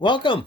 Welcome.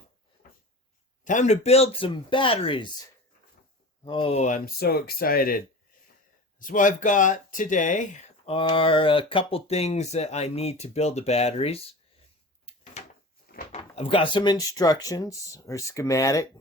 Time to build some batteries. Oh, I'm so excited. So what I've got today are a couple things that I need to build the batteries. I've got some instructions or schematic,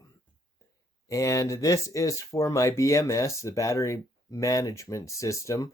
and this is for my BMS, the battery management system,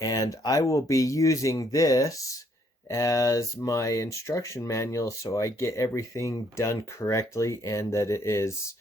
and I will be using this as my instruction manual so I get everything done correctly and that it is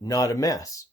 not a mess.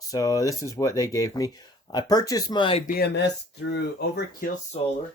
So this is what they gave me. I purchased my BMS through Overkill Solar.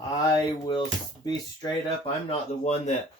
I will be straight up. I'm not the one that,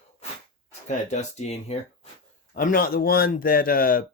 it's kind of dusty in here. I'm not the one that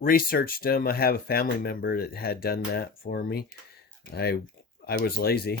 researched them. I have a family member that had done that for me. I was lazy,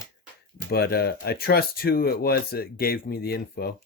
but I trust who it was that gave me the info.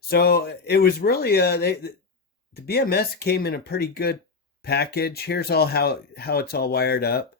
So it was really the BMS came in a pretty good package. Here's all how it's all wired up.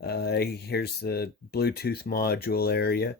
Here's the Bluetooth module area.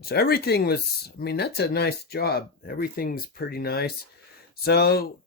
So everything was, I mean, that's a nice job. Everything's pretty nice. So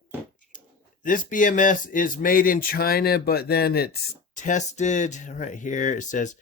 this BMS is made in China, but then it's tested right here. It says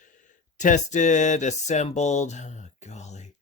tested, assembled. Oh, golly.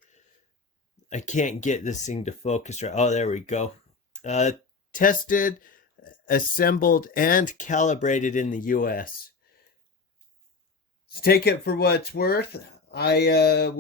I can't get this thing to focus right. Oh, there we go. Tested, assembled, and calibrated in the US. So take it for what it's worth. I've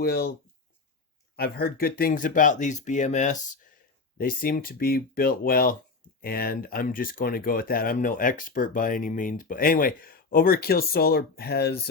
heard good things about these BMS. They seem to be built well, and I'm just going to go with that. I'm no expert by any means, but anyway, Overkill Solar has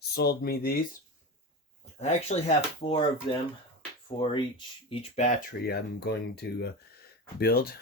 sold me these. I actually have 4 of them for each battery I'm going to build.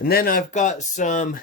And then I've got some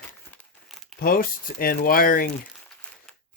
posts and wiring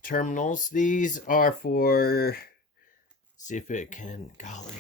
terminals. These are for, see if it can, golly.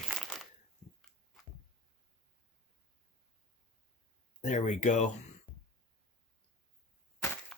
There we go.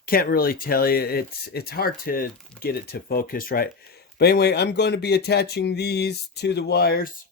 Can't really tell you. It's hard to get it to focus right. But anyway, I'm going to be attaching these to the wires.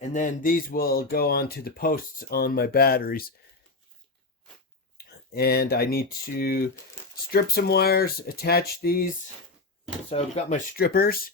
And then these will go onto the posts on my batteries. And I need to strip some wires, attach these. So I've got my strippers.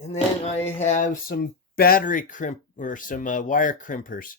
And then I have some battery crimp or some wire crimpers.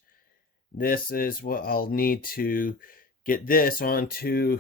This is what I'll need to get this onto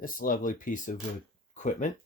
this lovely piece of equipment.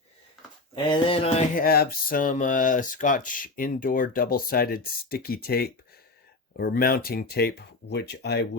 And then I have some Scotch indoor double-sided sticky tape or mounting tape, which I'm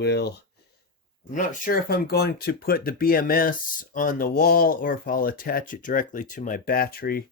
not sure if I'm going to put the BMS on the wall or if I'll attach it directly to my battery.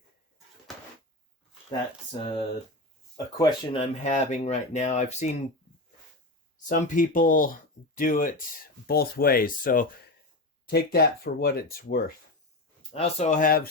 That's a question I'm having right now. I've seen some people do it both ways, so take that for what it's worth. I also have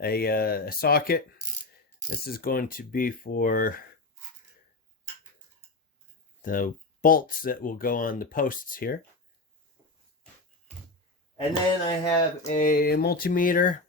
a socket. This is going to be for the bolts that will go on the posts here. And then I have a multimeter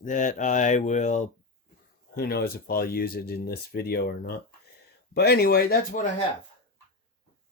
that I will, who knows if I'll use it in this video or not. But anyway, that's what I have.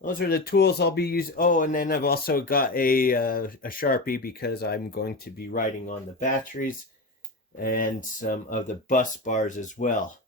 Those are the tools I'll be using. Oh, and then I've also got a Sharpie because I'm going to be writing on the batteries and some of the bus bars as well.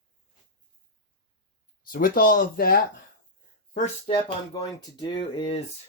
So with all of that, first step I'm going to do is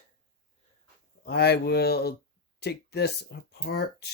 I will take this apart.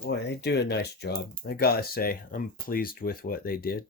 Boy, they do a nice job. I gotta say, I'm pleased with what they did.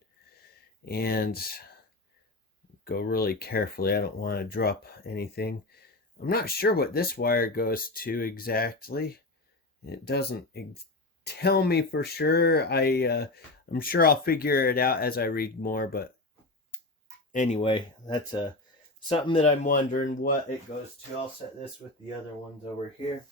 And go really carefully. I don't want to drop anything. I'm not sure what this wire goes to exactly. It doesn't tell me for sure. I'm sure I'll figure it out as I read more, but anyway, that's something that I'm wondering what it goes to. I'll set this with the other ones over here.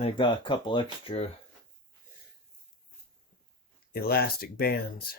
I got a couple extra elastic bands.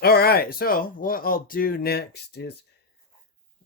All right, so what I'll do next is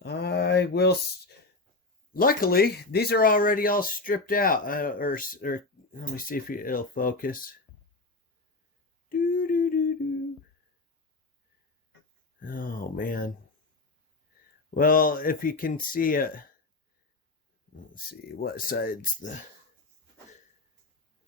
I will, luckily, these are already all stripped out, or let me see if it'll focus. Oh man. Well, if you can see it, let's see what side's the.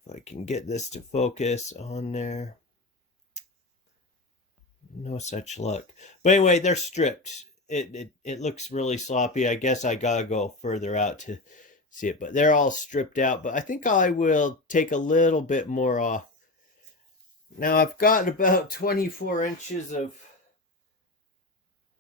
If I can get this to focus on there. No such luck. But anyway, they're stripped. It looks really sloppy. I guess I gotta go further out to see it. But they're all stripped out. But I think I will take a little bit more off. Now I've got about 24 inches of,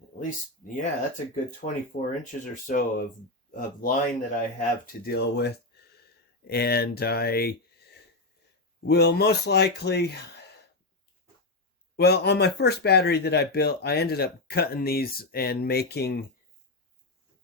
at least, yeah, that's a good 24 inches or so of line that I have to deal with. And I will most likely, well, on my first battery that I built, I ended up cutting these and making,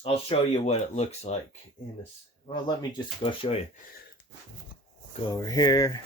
I'll show you what it looks like in this. Well, let me just go show you. Go over here.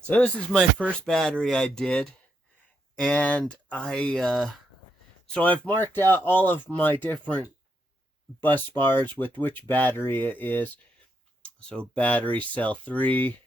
So this is my first battery I did, and so I've marked out all of my different bus bars with which battery it is. So battery cell 3,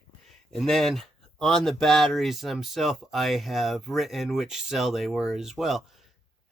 and then on the batteries themselves I have written which cell they were as well.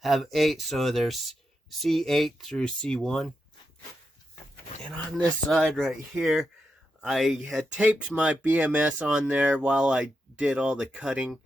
Have 8, so there's C8 through C1. And on this side right here, I had taped my BMS on there while I did all the cutting.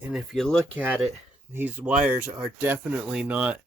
And if you look at it, these wires are definitely not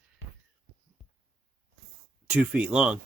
2 feet long.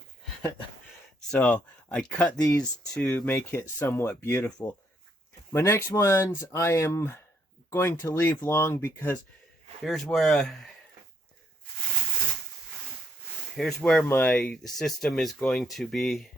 So I cut these to make it somewhat beautiful. My next ones I am going to leave long because here's where my system is going to be.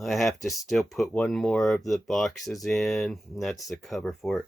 I have to still put one more of the boxes in, and that's the cover for it.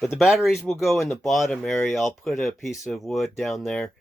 But the batteries will go in the bottom area. I'll put a piece of wood down there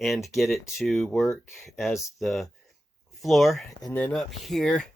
and get it to work as the floor. And then up here,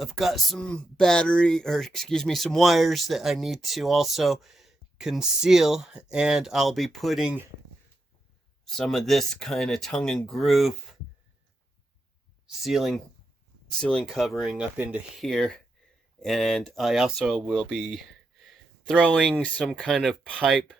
I've got some some wires that I need to also conceal. And I'll be putting some of this kind of tongue and groove ceiling covering up into here, and I also will be throwing some kind of pipe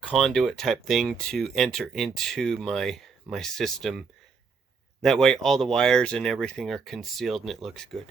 conduit type thing to enter into my system. That way all the wires and everything are concealed and it looks good.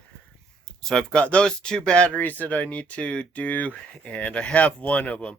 So I've got those 2 batteries that I need to do, and I have one of them.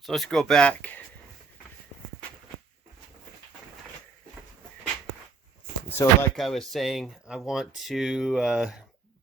So let's go back. So like I was saying, I want to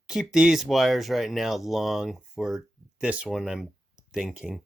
keep these wires right now long for this one. I'm thinking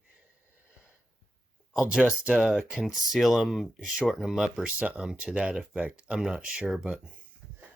I'll just conceal them, shorten them up or something to that effect. I'm not sure, but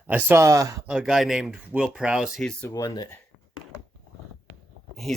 I saw a guy named Will Prowse. He's the one that he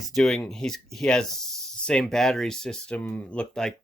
has same battery system looked like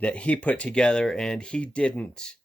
that he put together, and he didn't.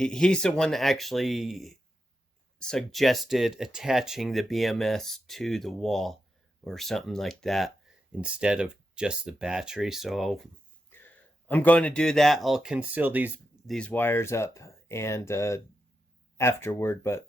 He's the one that actually suggested attaching the BMS to the wall or something like that instead of just the battery. So I'm going to do that. I'll conceal these wires up and afterward, but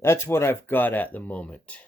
that's what I've got at the moment.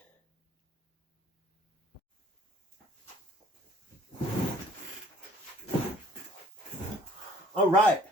All right.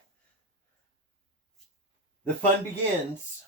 The fun begins.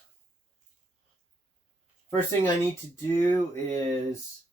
First thing I need to do is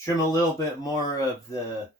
trim a little bit more of the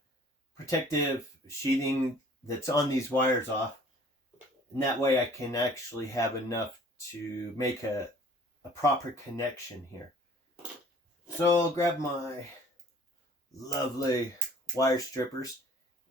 protective sheathing that's on these wires off. And that way I can actually have enough to make a proper connection here. So I'll grab my lovely wire strippers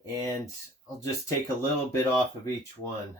and I'll just take a little bit off of each one.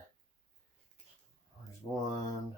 There's 1,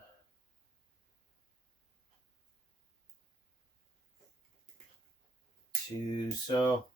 2. So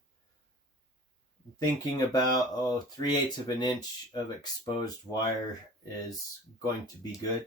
I'm thinking about 3/8 of an inch of exposed wire is going to be good.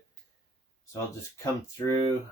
So I'll just come through,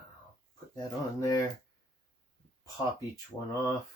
put that on there, pop each one off.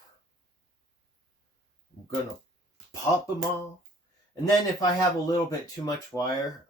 I'm gonna pop them all, and then if I have a little bit too much wire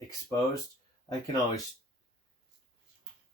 exposed, I can always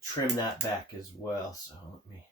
trim that back as well. So let me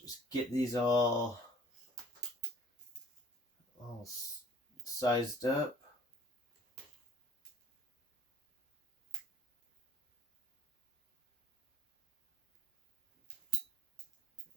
just get these all sized up.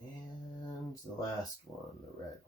And the last one, the red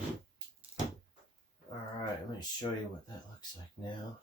one. Alright, I'm going to show you what that looks like now.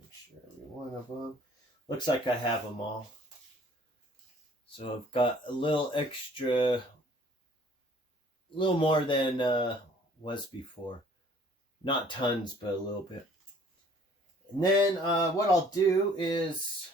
Make sure every one of them. Looks like I have them all. So I've got a little extra, a little more than was before. Not tons, but a little bit. And then what I'll do is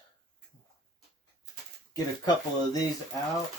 get a couple of these out.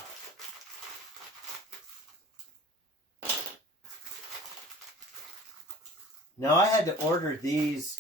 Now I had to order these.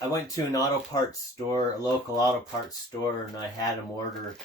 I went to an auto parts store, a local auto parts store, and I had them ordered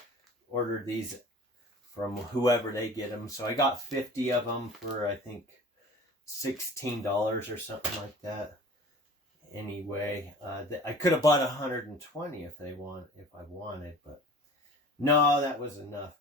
these from whoever they get them. So I got 50 of them for, I think, $16 or something like that. Anyway, I could have bought 120 if I wanted, but no, that was enough.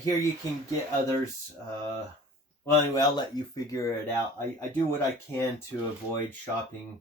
Here you can get others. Well, anyway, I'll let you figure it out. I do what I can to avoid shopping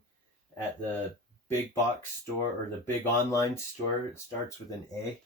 at the big box store or the big online store. It starts with an A,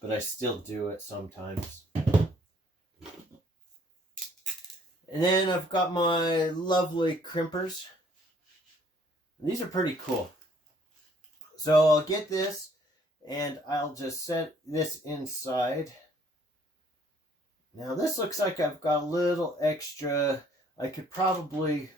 but I still do it sometimes. And then I've got my lovely crimpers. These are pretty cool. So I'll get this and I'll just set this inside. Now this looks like I've got a little extra. I could probably,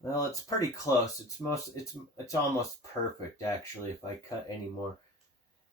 well, it's pretty close. It's almost perfect actually if I cut any more.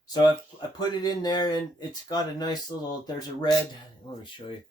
So I put it in there and it's got a nice little, there's a red, let me show you.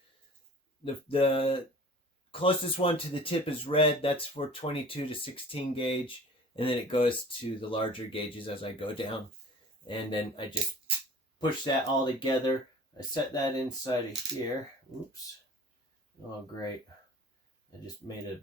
The closest one to the tip is red. That's for 22 to 16 gauge. And then it goes to the larger gauges as I go down. And then I just push that all together. I set that inside of here. Oops. Oh, great. I just made a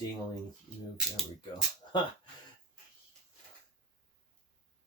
dingling move. There we go.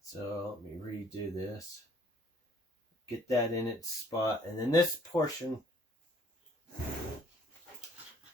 So let me redo this. Get that in its spot. And then this portion,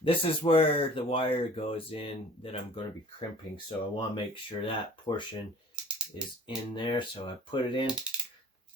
this is where the wire goes in that I'm going to be crimping. So I want to make sure that portion is in there. So I put it in,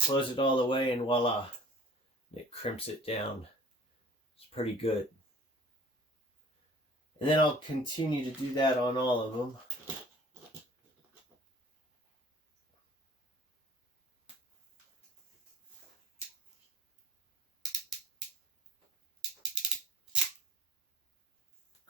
close it all the way, and voila. It crimps it down. It's pretty good. And then I'll continue to do that on all of them.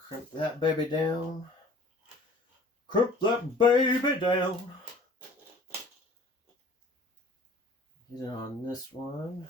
Crimp that baby down. Crimp that baby down. Get it on this one.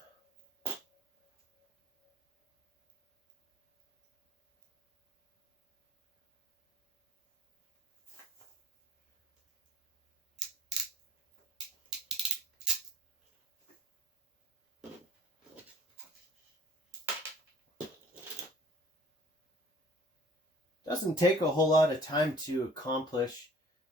Doesn't take a whole lot of time to accomplish.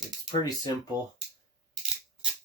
It's pretty simple.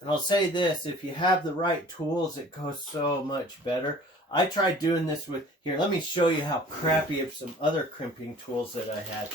And I'll say this, if you have the right tools, it goes so much better. I tried doing this with, here, let me show you how crappy of some other crimping tools that I had.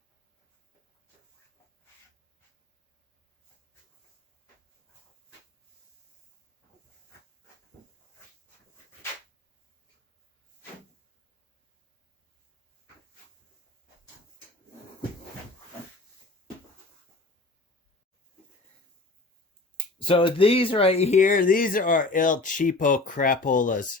So right here, these are El Cheapo crapolas.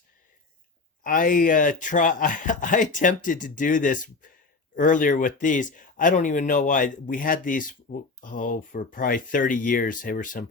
I attempted to do this earlier with these. I don't even know why. We had these, for probably 30 years. They were some,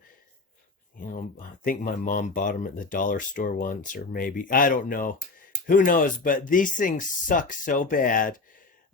I think my mom bought them at the dollar store once, or maybe, I don't know. Who knows? But these things suck so bad.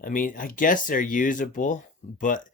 I mean, I guess they're usable, but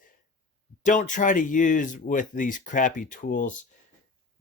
don't try to use with these crappy tools.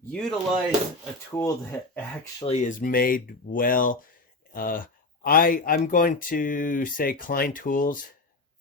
Utilize a tool that actually is made well. I'm going to say Klein Tools,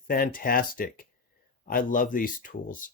fantastic. I love these tools.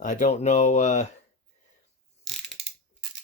I don't know,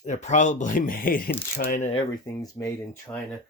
they're probably made in China. Everything's made in China.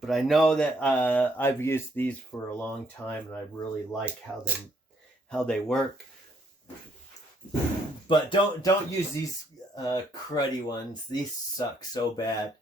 But I know that I've used these for a long time, and I really like how they work. But don't use these cruddy ones. These suck so bad.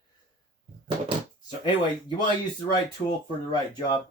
So anyway, you want to use the right tool for the right job.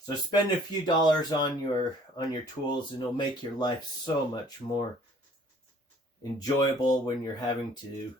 So spend a few dollars on your tools, and it'll make your life so much more enjoyable when you're having to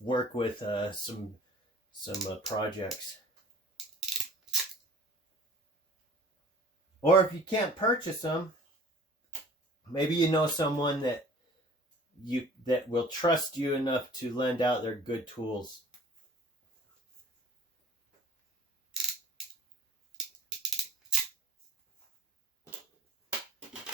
work with some projects. Or if you can't purchase them, maybe you know someone that will trust you enough to lend out their good tools.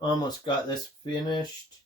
Almost got this finished.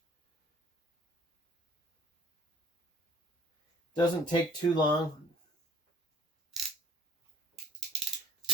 Doesn't take too long.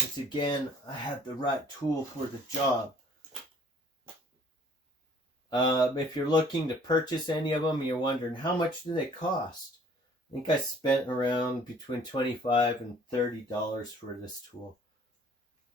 Once again, I have the right tool for the job. If you're looking to purchase any of them, you're wondering how much do they cost? I think I spent around between $25 and $30 for this tool.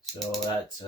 So that's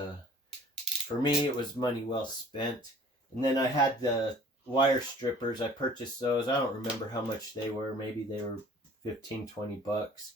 for me, it was money well spent. And then I had the wire strippers. I purchased those. I don't remember how much they were. Maybe they were 15, 20 bucks.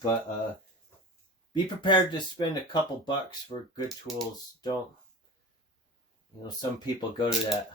But be prepared to spend a couple bucks for good tools. Don't, some people go to that.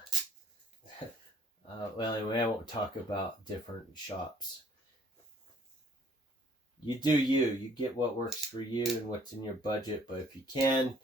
Well, anyway, I won't talk about different shops. You do you. You get what works for you and what's in your budget. But if you can,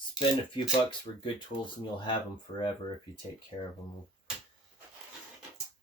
spend a few bucks for good tools, and you'll have them forever if you take care of them.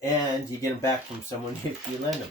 And you get them back from someone if you lend them.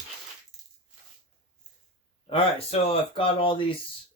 Alright, so I've got all these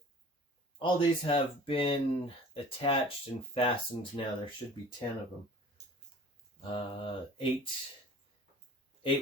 have been attached and fastened now. There should be 10 of them. 8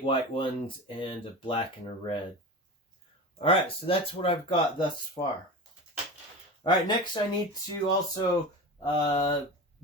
white ones and a black and a red. Alright, so that's what I've got thus far. Alright, next I need to also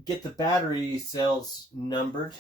get the battery cells numbered.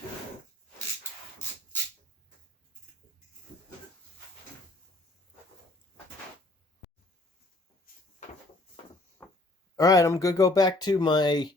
Alright, I'm going to go back to my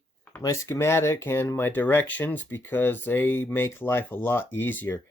schematic and my directions because they make life a lot easier.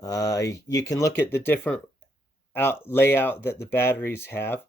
You can look at the different layout that the batteries have.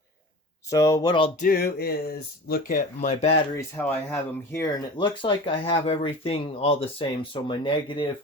So what I'll do is look at my batteries, how I have them here, and it looks like I have everything all the same. So my negative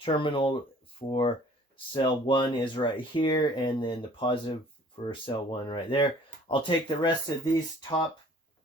terminal for cell 1 is right here, and then the positive for cell 1 right there. I'll take the rest of these top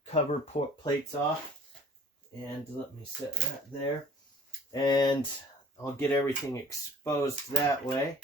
cover plates off, and let me set that there, and I'll get everything exposed that way.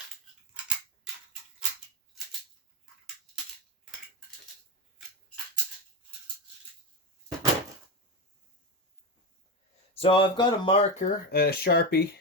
So I've got a marker, a Sharpie.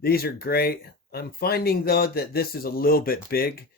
These are great. I'm finding though that this is a little bit big.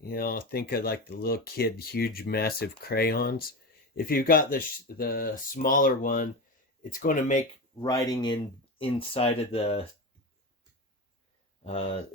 Think of like the little kid, huge, massive crayons. If you've got the smaller one, it's going to make writing inside of the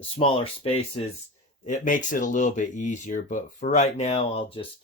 smaller spaces. It makes it a little bit easier. But for right now, I'll just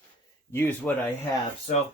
use what I have. So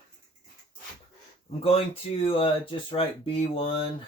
I'm going to just write B1,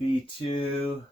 B2,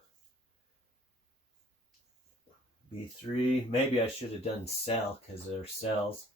B3. Maybe I should have done cell because they're cells.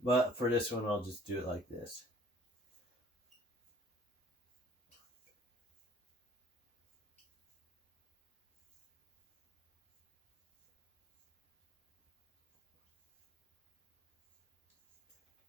But for this one, I'll just do it like this.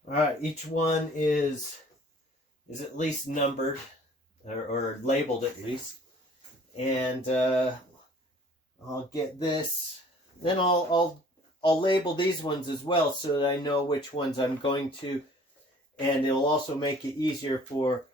All right, each one is at least numbered or labeled at least, and I'll get this. Then I'll label these ones as well so that I know which ones I'm going to, and it'll also make it easier for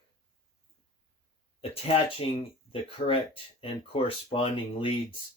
attaching the correct and corresponding leads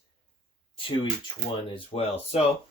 to each one as well. So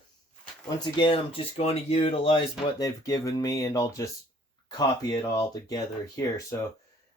once again, I'm just going to utilize what they've given me, and I'll just copy it all together here. So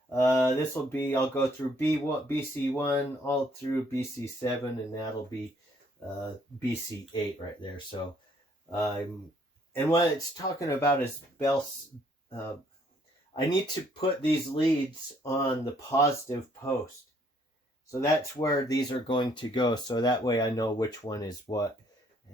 this will be, I'll go through B1, BC1 all through BC7, and that'll be BC8 right there. So and what it's talking about is I need to put these leads on the positive post. So that's where these are going to go. So that way I know which one is what,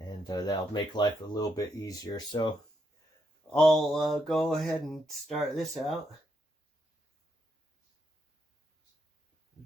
and that'll make life a little bit easier. So I'll go ahead and start this out.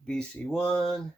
BC1.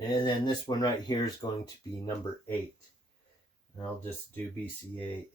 And then this one right here is going to be number 8. And I'll just do BC8.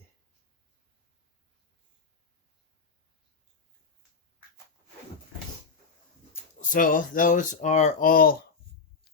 So those are all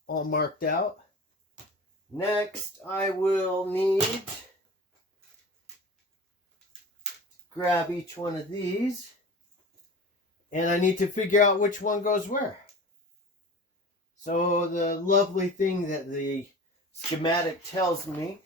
marked out. Next, I will need to grab each one of these, and I need to figure out which one goes where. So the lovely thing that the schematic tells me,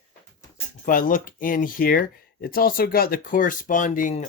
if I look in here, it's also got the corresponding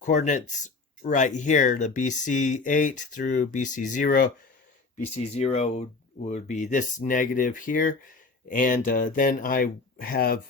coordinates right here, the BC8 through BC0. BC0 would be this negative here, and then I have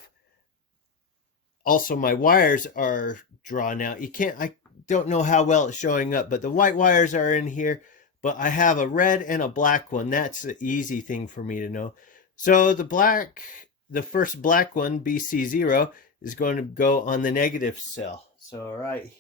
also my wires are drawn out. I don't know how well it's showing up, but the white wires are in here, but I have a red and a black one. That's the easy thing for me to know. So the first black one, BC0, is going to go on the negative cell. So right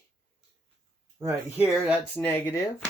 here, that's negative.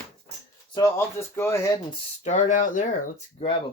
So I'll just go ahead and start out there. Let's grab the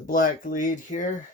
black lead here.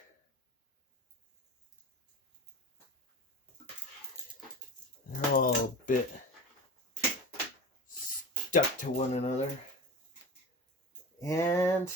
They're all a bit stuck to one another. And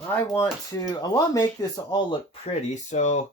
I want to make this all look pretty, so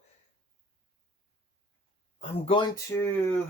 I'm going to,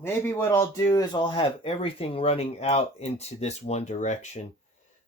maybe what I'll do is I'll have everything running out into this one direction,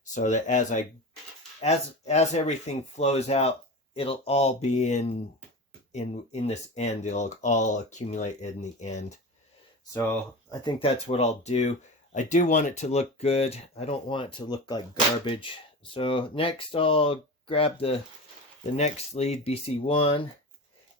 so that as everything flows out, it'll all be in this end. It'll all accumulate in the end. So I think that's what I'll do. I do want it to look good. I don't want it to look like garbage. So next I'll grab the next lead, BC1,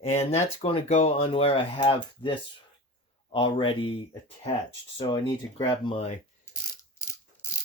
and that's going to go on where I have this already attached. So I need to grab my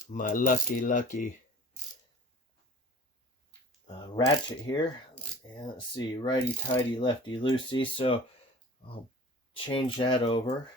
lucky ratchet here, and let's see, righty tighty lefty loosey. So I'll change that over.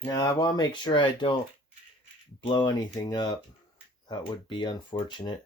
Now I want to make sure I don't blow anything up. That would be unfortunate.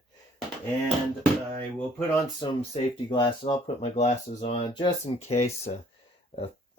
And I will put on some safety glasses. I'll put my glasses on just in case a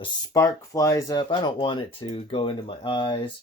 spark flies up. I don't want it to go into my eyes.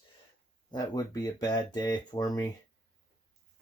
That would be a bad day for me.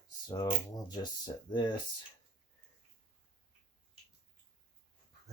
So we'll just set this.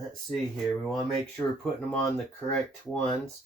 Let's see here. We want to make sure we're putting them on the correct ones.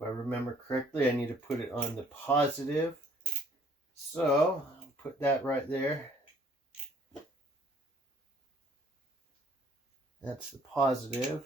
If I remember correctly, I need to put it on the positive. So I'll put that right there. That's the positive.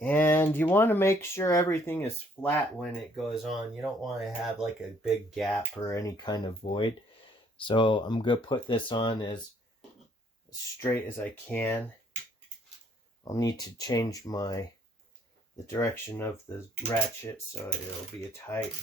And you want to make sure everything is flat when it goes on. You don't want to have like a big gap or any kind of void. So I'm going to put this on as straight as I can. I'll need to change the direction of the ratchet so it'll be a tight.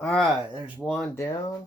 Alright, there's one down.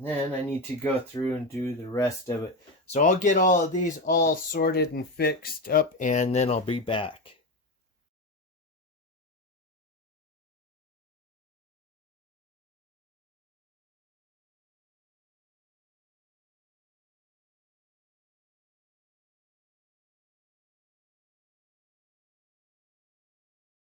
And then I need to go through and do the rest of it. So I'll get all of these all sorted and fixed up, and then I'll be back.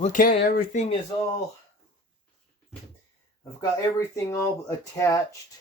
Okay, everything is all, I've got everything all attached.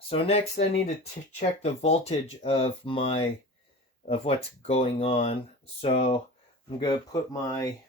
So next I need to check the voltage of what's going on. So I'm going to put my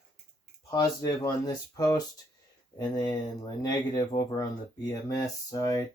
positive on this post and then my negative over on the BMS side,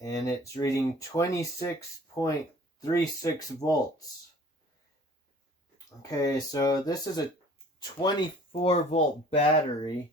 and it's reading 26.36 volts. Okay, so this is a 24-volt battery,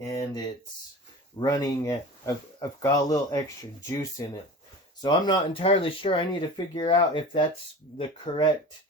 and it's running at, I've got a little extra juice in it. So I'm not entirely sure. I need to figure out if that's the correct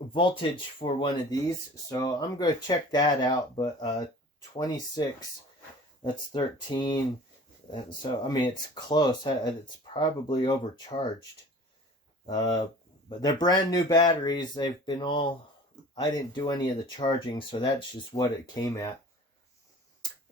voltage for one of these. So I'm going to check that out. But 26, that's 13. So, I mean, it's close. It's probably overcharged. But they're brand new batteries. They've been all, I didn't do any of the charging, so that's just what it came at.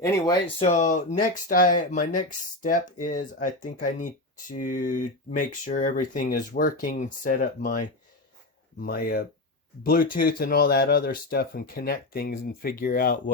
Anyway, so my next step is I think I need to make sure everything is working, set up my Bluetooth and all that other stuff, and connect things and figure out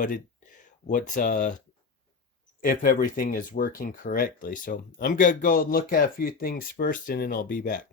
if everything is working correctly. So I'm gonna go and look at a few things first, and then I'll be back.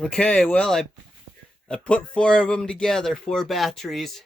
Okay, well, I put 4 of them together, 4 batteries.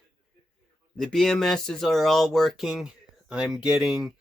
The BMSs are all working. I'm getting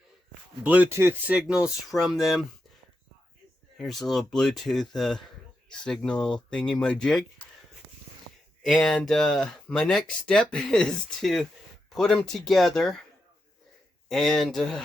Bluetooth signals from them. Here's a little Bluetooth signal thingy-majig. And my next step is to put them together, and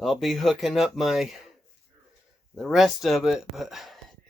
I'll be hooking up the rest of it. But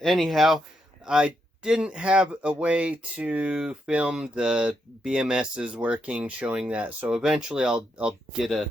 anyhow, I didn't have a way to film the BMSs working, showing that. So eventually I'll get a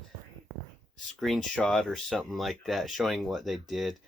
screenshot or something like that showing what they did.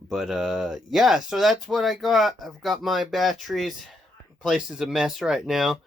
But yeah, so that's what I got. I've got my batteries. The place is a mess right now.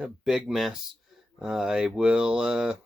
A big mess. I will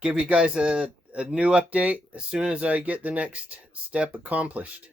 give you guys a new update as soon as I get the next step accomplished.